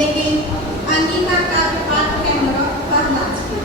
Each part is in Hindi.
लेकिन अंगिका का पाठ के हमरा पढ़ना चाहिए।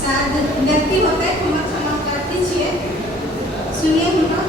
शायद गलती हो गई, हम क्षमा करती छिए। सुनिए हमरा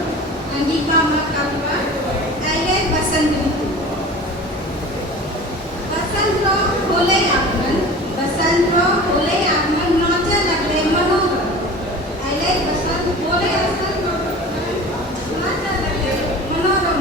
अंगिका माँ का पाठ आइए बसंत ऋतु। बसंत रो होले आगमन, बसंत रो होले आगमन, नाचे लगले मनोरम। आइए बसंत होले आगमन, नाचे लगले मनोरम।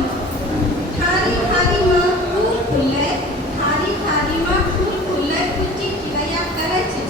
थारी थारी माँ फूल फूले, थारी थारी माँ फूल फूले, कुची खिलैया करे छे।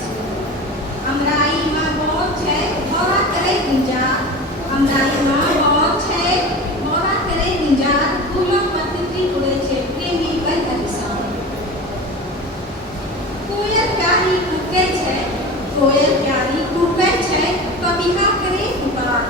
हमरा ई माँ बहुत छे, मोरा करे गुंजा। हमरा ई माँ बहुत छे, मोरा करे गुंजा। फूलों पत्ती उड़े छे, प्रेमी बन अभिशाप। कोयल प्यारी कूके छे, कोयल प्यारी कूके छे, कविहा करे पुकार।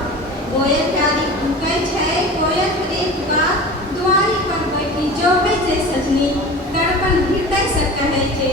कोयल प्यारी कूके छे, कोयल करे पुकार। द्वारी पर बैठी जोबे से सजनी, दर्पण हृदय से कहे छे,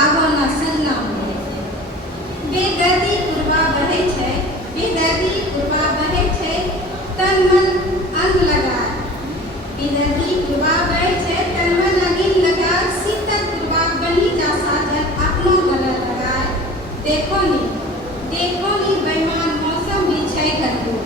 आवो न सजना मिले छे। बेदर्दी पुरवा बहे छे, बेदर्दी पुरवा बहे छे, तन मन अंग लगा। बेदर्दी पुरवा बहे छे, तन मन अगिन लगा। शीतल पुरवा बनी जा साजन, अपनो गले लगा। देखो नी बेईमान मौसम भी छे गंदू।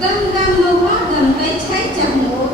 गम गम महुआ गमकै छै चहियो,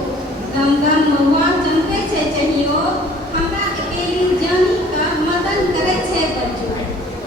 गम गम महुआ गमकै छै चहियो। हमरा अकेली जानी का मदन करे छे बंजो,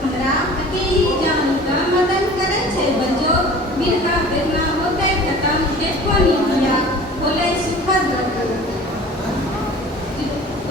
हमरा अकेली जानी का मदन करे छे बंजो। बिरहा बिरना होते खत्म, देखो नी भैया बोले सुखद रहो।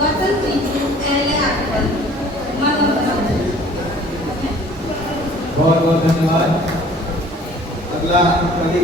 वसंत ऋतु एले आगमन, मनोरम। बहुत बहुत धन्यवाद। अगला कवि